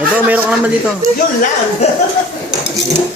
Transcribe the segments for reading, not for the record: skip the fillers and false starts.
Ito, meron ka naman dito. Yun lang.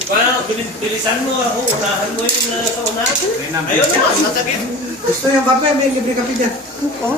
Parang bilisan mo ako, unahan mo yung sa unahan. Ayun naman, matagin. Gusto yung kape, may libre kape dyan. Oo.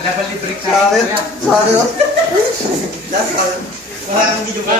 Wala ba libre ka? Sabi. Wala kang video ka.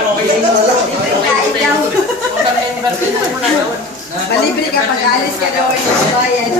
Malibre ka pag alis ka daw yung bayan.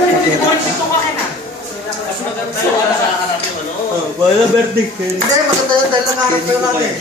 Kasi maganda sa harap yung ano. Wala birthday. Hindi, maganda yan dahil nakaharap kayo natin.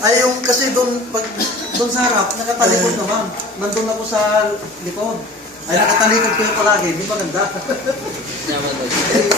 Ay, yung kasi doon sa harap, nakatalikod naman. Nandun ako sa likod. Ay, nakatalikod ko yung palagi. Di ba ganda?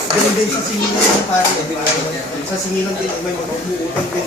Ganun din sa singilan ng pari. Sa singilan din, may mag-uutang din.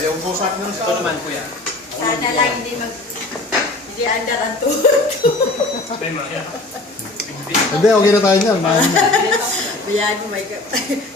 Ayaw po sa akin sa naman, kuya. Sana lang hindi andar ang tuhod. Hindi, okay na tayo niyan. Mahal na. Bayan mo,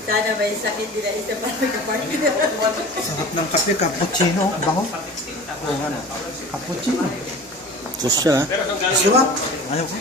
sana may sakit nila isa para magkapartner. Sarap ng kape, cappuccino. Bango. Oo nga na. Cappuccino. Sus siya, ha? Gusto ba? Ayaw ko.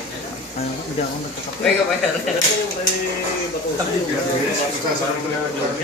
Ayaw ko. Hindi ako nagkakape. Sasama ko lang yung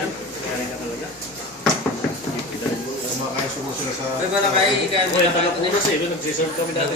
kumakain siguro sila sa... Uy, talak ulo sa ilo, nagsiserve kami dati.